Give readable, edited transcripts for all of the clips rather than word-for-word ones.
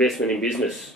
investment in business.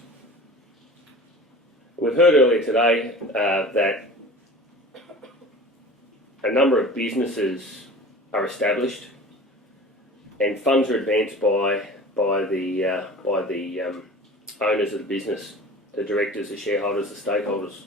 We've heard earlier today that a number of businesses are established and funds are advanced by the owners of the business, the directors, the shareholders, the stakeholders.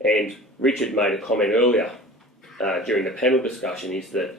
And Richard made a comment earlier during the panel discussion is that,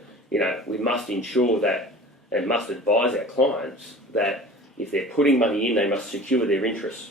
we must ensure that and must advise our clients that if they're putting money in, they must secure their interests.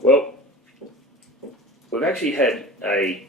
Well, we've actually had a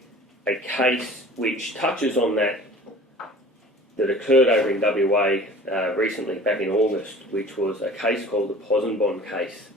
case which touches on that occurred over in WA recently, back in August, which was a case called the Posenbon case.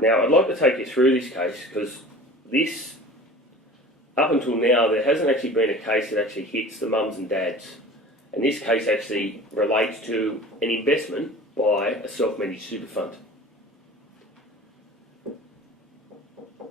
Now, I'd like to take you through this case because this, up until now, there hasn't actually been a case that actually hits the mums and dads. And this case actually relates to an investment by a self-managed super fund.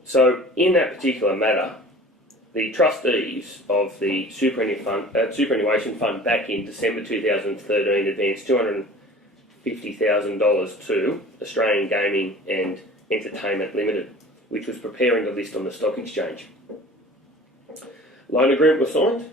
So, in that particular matter, the trustees of the superannuation fund back in December 2013 advanced $250,000 to Australian Gaming and Entertainment Limited, which was preparing to list on the stock exchange. Loan agreement was signed.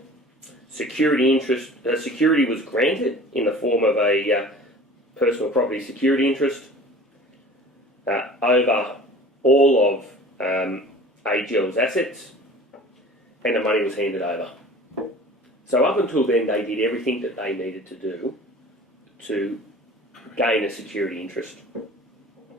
Security was granted in the form of a personal property security interest over all of AGL's assets, and the money was handed over. So up until then, they did everything that they needed to do to gain a security interest.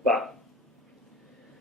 But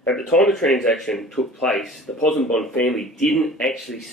at the time the transaction took place, the Posenbon family didn't actually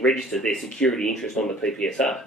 register their security interest on the PPSR.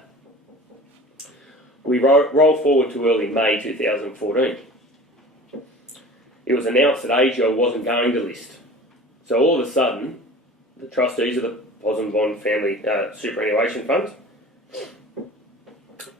We roll forward to early May 2014. It was announced that AGL wasn't going to list. So all of a sudden, the trustees of the Posenbon family superannuation fund,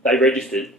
they registered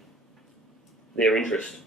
their interest.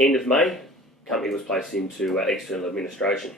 End of May, company was placed into external administration.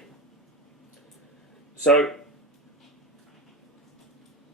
So,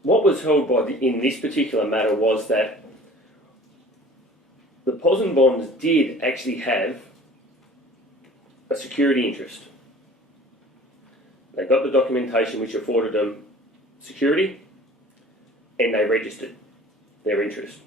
what was held in this particular matter was that the Posenbons did actually have a security interest. They got the documentation which afforded them security, and they registered their interest.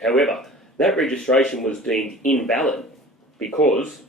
However, that registration was deemed invalid because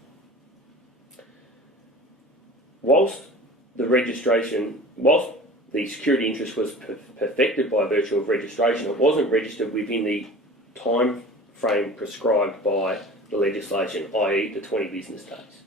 whilst the security interest was perfected by virtue of registration, it wasn't registered within the time frame prescribed by the legislation, i.e. the 20 business days.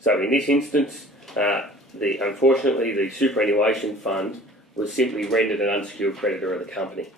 So in this instance, unfortunately the superannuation fund was simply rendered an unsecured creditor of the company.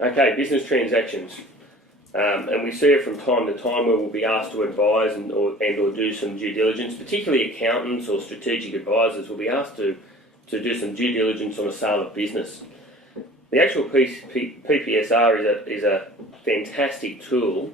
Okay, business transactions. And we see it from time to time where we'll be asked to advise and or do some due diligence, particularly accountants or strategic advisors will be asked to do some due diligence on a sale of business. The actual PPSR is a fantastic tool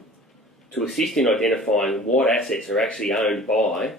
to assist in identifying what assets are actually owned by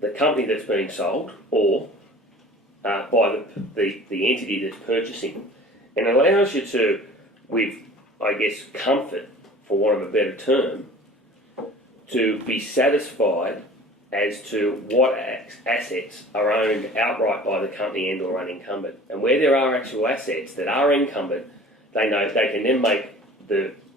the company that's being sold or by the entity that's purchasing, and allows you to, with, I guess, comfort, for want of a better term, to be satisfied as to what assets are owned outright by the company and or unencumbered. And where there are actual assets that are encumbered, they know they can then make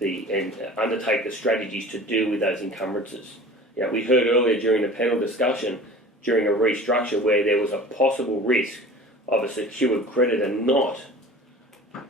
and undertake the strategies to deal with those encumbrances. We heard earlier during the panel discussion, during a restructure where there was a possible risk of a secured creditor not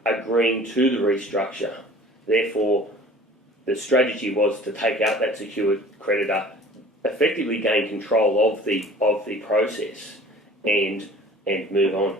agreeing to the restructure. Therefore, the strategy was to take out that secured creditor, effectively gain control of the process, and move on.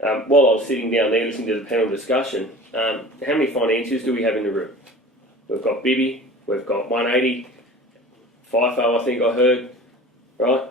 While I was sitting down there listening to the panel discussion, how many financiers do we have in the room? We've got Bibby, we've got 180, FIFO, I think I heard, right?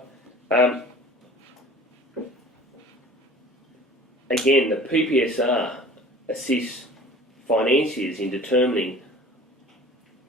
Again, the PPSR assists financiers in determining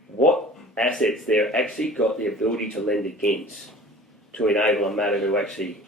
what assets they've actually got the ability to lend against to enable a matter to actually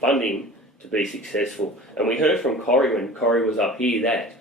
funding to be successful. And we heard from Corrie when Corrie was up here that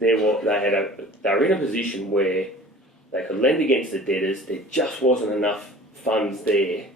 they were in a position where they could lend against the debtors. There just wasn't enough funds there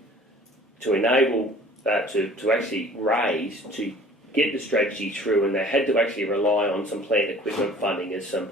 to enable to actually raise to get the strategy through, and they had to actually rely on some plant equipment funding as some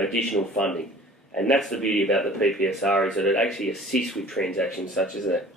additional funding. And that's the beauty about the PPSR, is that it actually assists with transactions such as that.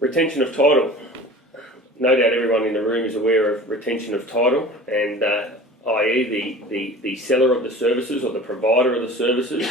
Retention of title. No doubt everyone in the room is aware of retention of title, and i.e. the seller of the services or the provider of the services.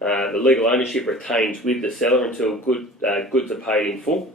The legal ownership retains with the seller until goods are paid in full.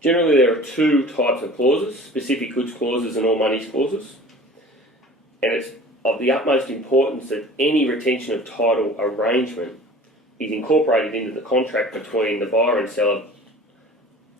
Generally, there are two types of clauses: specific goods clauses and all monies clauses. And it's of the utmost importance that any retention of title arrangement is incorporated into the contract between the buyer and seller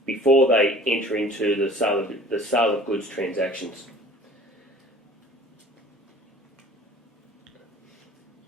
before they enter into the sale of goods transactions.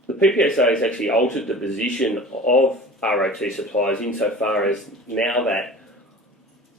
The PPSA has actually altered the position of ROT suppliers insofar as now that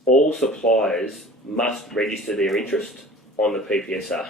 all suppliers must register their interest on the PPSR.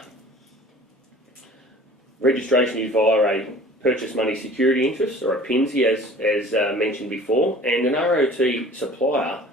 Registration is via a purchase money security interest, or a PMSI as mentioned before, and an ROT supplier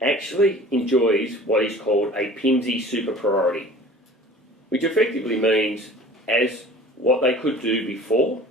actually enjoys what is called a PMSI super priority, which effectively means as what they could do before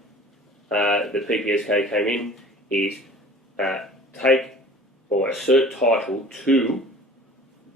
the PPSK came in is take or assert title to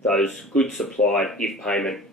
those goods supplied if payment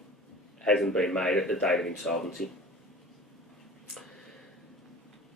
hasn't been made at the date of insolvency.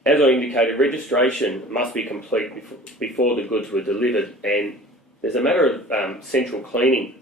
As I indicated, registration must be complete before the goods were delivered, and there's a matter of central cleaning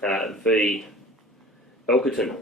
v. Elkerton.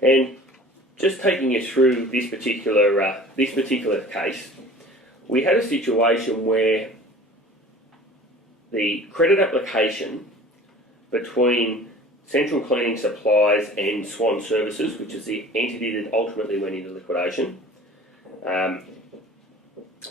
And just taking you through this particular case, we had a situation where the credit application between Central Cleaning Supplies and Swan Services, which is the entity that ultimately went into liquidation,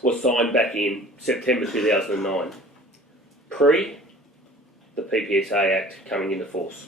was signed back in September 2009, pre the PPSA Act coming into force.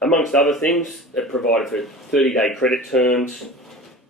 Amongst other things, it provided for 30-day credit terms.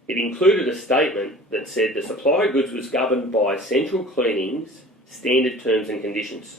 It included a statement that said the supply of goods was governed by Central Cleaning's standard terms and conditions.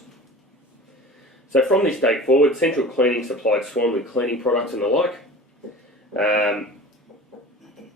So from this date forward, Central Cleaning supplied Swan with cleaning products and the like.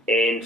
And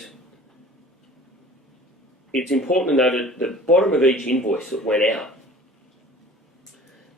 it's important to note at the bottom of each invoice that went out,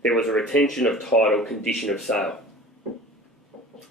there was a retention of title condition of sale,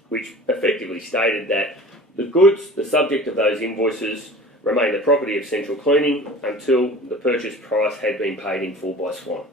which effectively stated that the goods, the subject of those invoices, remain the property of Central Cleaning until the purchase price had been paid in full by Swan.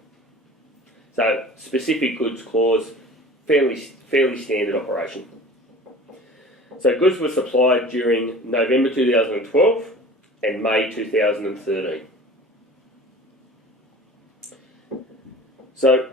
So, specific goods clause, fairly standard operation. So, goods were supplied during November 2012 and May 2013. So,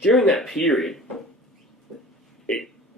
during that period,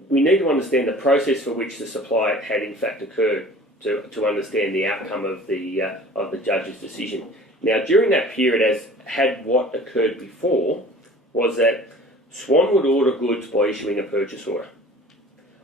we need to understand the process for which the supply had in fact occurred to understand the outcome of the judge's decision. Now, during that period, as had what occurred before, was that Swan would order goods by issuing a purchase order.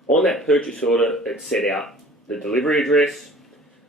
On that purchase order, it set out the delivery address,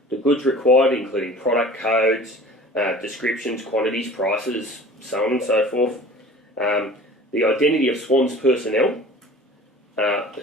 the goods required, including product codes, descriptions, quantities, prices, so on and so forth, the identity of Swan's personnel,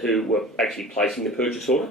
who were actually placing the purchase order,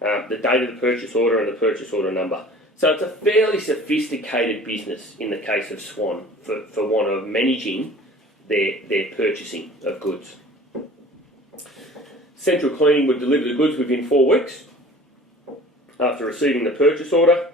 the date of the purchase order and the purchase order number. So it's a fairly sophisticated business in the case of Swan for want of managing their purchasing of goods. Central Cleaning would deliver the goods within 4 weeks after receiving the purchase order.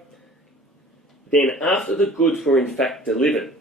Then after the goods were in fact delivered,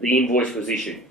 the invoice was issued.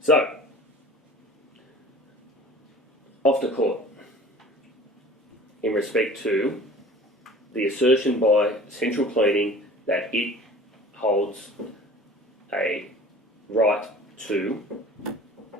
So, off to court in respect to the assertion by Central Cleaning that it holds a right to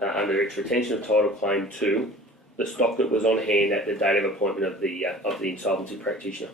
under its retention of title claim to the stock that was on hand at the date of appointment of the insolvency practitioner.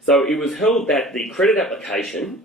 So it was held that the credit application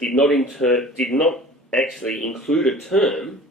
did not actually include a term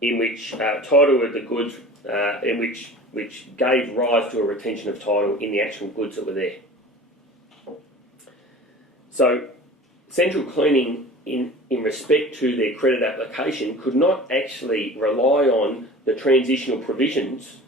in which title of the goods which gave rise to a retention of title in the actual goods that were there. So Central Cleaning, in respect to their credit application, could not actually rely on the transitional provisions,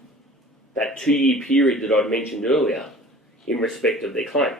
that 2-year period that I'd mentioned earlier, in respect of their claim.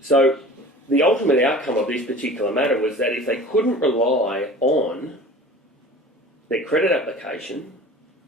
So the ultimate outcome of this particular matter was that if they couldn't rely on their credit application,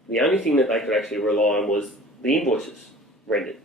the only thing that they could actually rely on was the invoices rendered.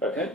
Okay?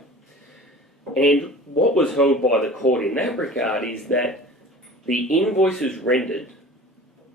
And what was held by the court in that regard is that the invoices rendered,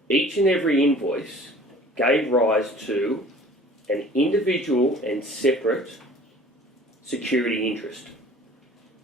each and every invoice, gave rise to an individual and separate security interest.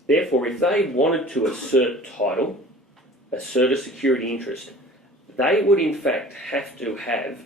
Therefore, if they wanted to assert title, assert a security interest, they would in fact have to have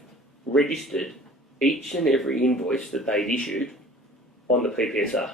registered each and every invoice that they'd issued on the PPSR.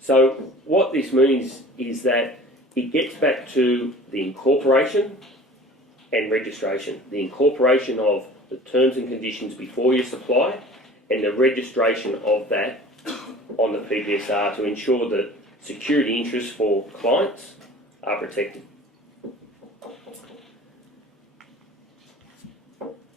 So what this means is that it gets back to the incorporation and registration. The incorporation of the terms and conditions before you supply and the registration of that on the PPSR to ensure that security interests for clients are protected.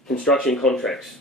Construction contracts.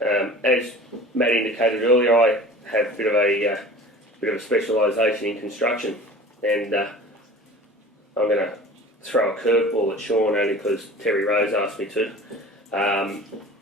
As Matt indicated earlier, I have a bit of a specialisation in construction, and I'm going to throw a curveball at Sean only because Terry Rose asked me to.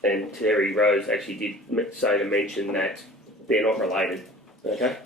And Terry Rose actually did say to mention that they're not related. Okay.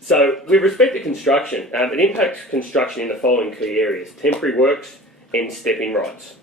So with respect to construction, it impacts construction in the following key areas: temporary works and step-in rights.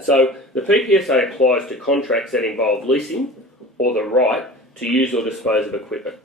So the PPSA applies to contracts that involve leasing or the right to use or dispose of equipment.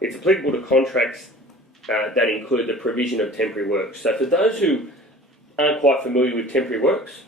It's applicable to contracts that include the provision of temporary works. So for those who aren't quite familiar with temporary works,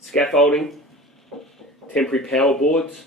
scaffolding, temporary power boards,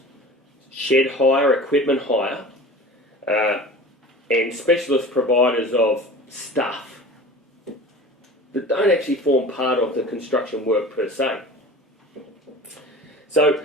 shed hire, equipment hire, and specialist providers of stuff that don't actually form part of the construction work per se. So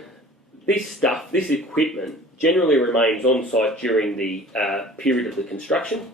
this stuff, this equipment, generally remains on site during the period of the construction,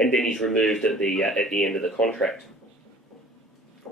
and then is removed at the end of the contract.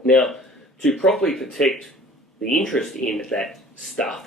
Now, to properly protect the interest in that stuff,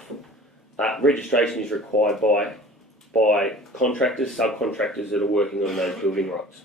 registration is required by contractors, subcontractors that are working on those building rights,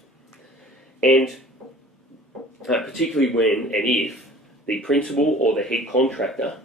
and particularly when and if the principal or the head contractor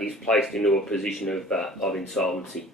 is placed into a position of insolvency.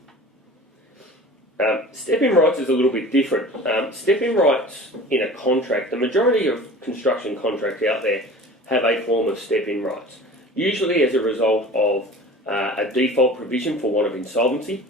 Step-in rights is a little bit different. Step-in rights in a contract, the majority of construction contracts out there have a form of step-in rights, usually as a result of a default provision for one of insolvency.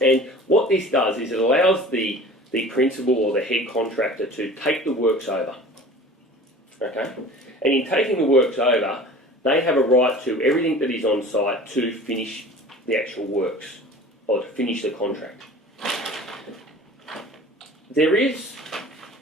And what this does is it allows the principal or the head contractor to take the works over. Okay? And in taking the works over, they have a right to everything that is on site to finish the actual works, or to finish the contract. There is,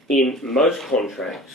in most contracts,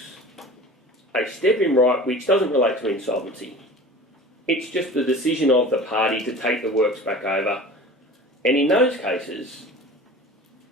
a step-in right which doesn't relate to insolvency. It's just the decision of the party to take the works back over, and in those cases,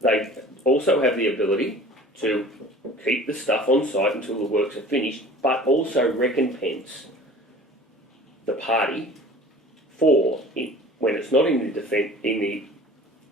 they also have the ability to keep the stuff on site until the works are finished, but also recompense the party for, when it's not in the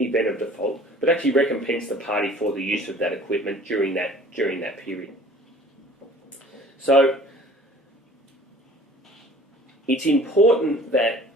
event of default, but actually recompense the party for the use of that equipment during that period. So it's important that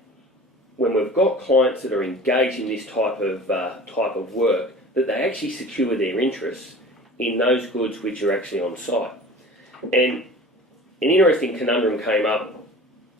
when we've got clients that are engaged in this type of work, that they actually secure their interests in those goods which are actually on site. And an interesting conundrum came up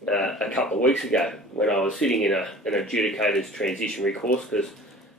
a couple of weeks ago when I was sitting in an adjudicator's transitionary course, because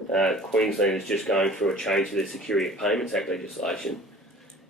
Queensland is just going through a change to their Security of Payments Act legislation.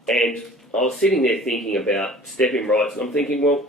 And I was sitting there thinking about step-in rights, and I'm thinking, well,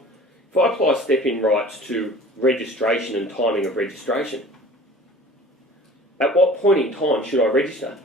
if I apply step-in rights to registration and timing of registration, at what point in time should I register?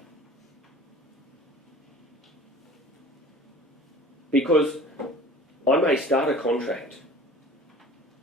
Because I may start a contract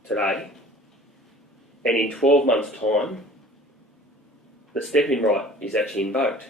today, and in 12 months' time, the step-in right is actually invoked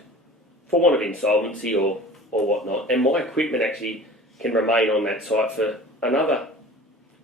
for want of insolvency or whatnot, and my equipment actually can remain on that site for another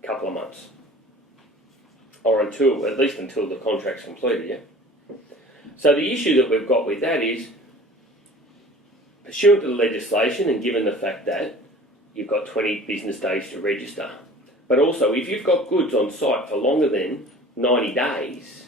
couple of months, or at least until the contract's completed, yeah? So the issue that we've got with that is, pursuant to the legislation and given the fact that you've got 20 business days to register, but also if you've got goods on site for longer than 90 days,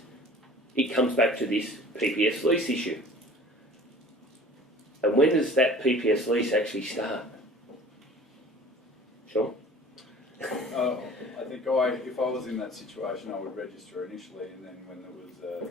it comes back to this PPS lease issue. And when does that PPS lease actually start? Sure? I think if I was in that situation, I would register initially, and then when there was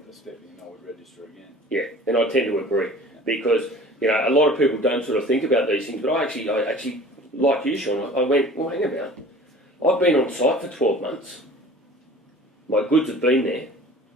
a step in, I would register again. Yeah, and I tend to agree, because a lot of people don't sort of think about these things, but I actually, like you, Sean, I went, well, hang about. I've been on site for 12 months. My goods have been there.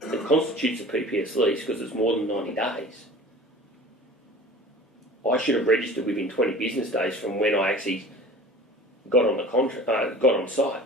It constitutes a PPS lease because it's more than 90 days. I should have registered within 20 business days from when I actually got on site.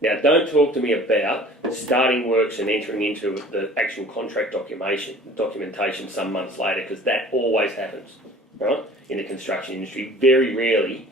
Now, don't talk to me about starting works and entering into the actual contract documentation some months later, because that always happens, right? In the construction industry, very rarely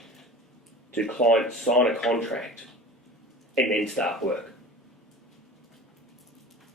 do clients sign a contract and then start work.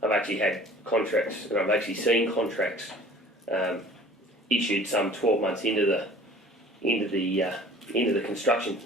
I've actually had contracts, and I've actually seen contracts issued some 12 months into the construction.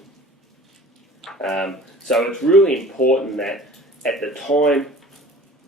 So it's really important that at the time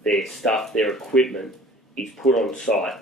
their equipment is put on site,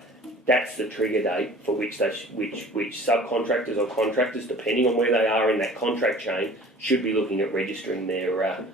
that's the trigger date for which subcontractors or contractors, depending on where they are in that contract chain, should be looking at registering their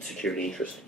security interest.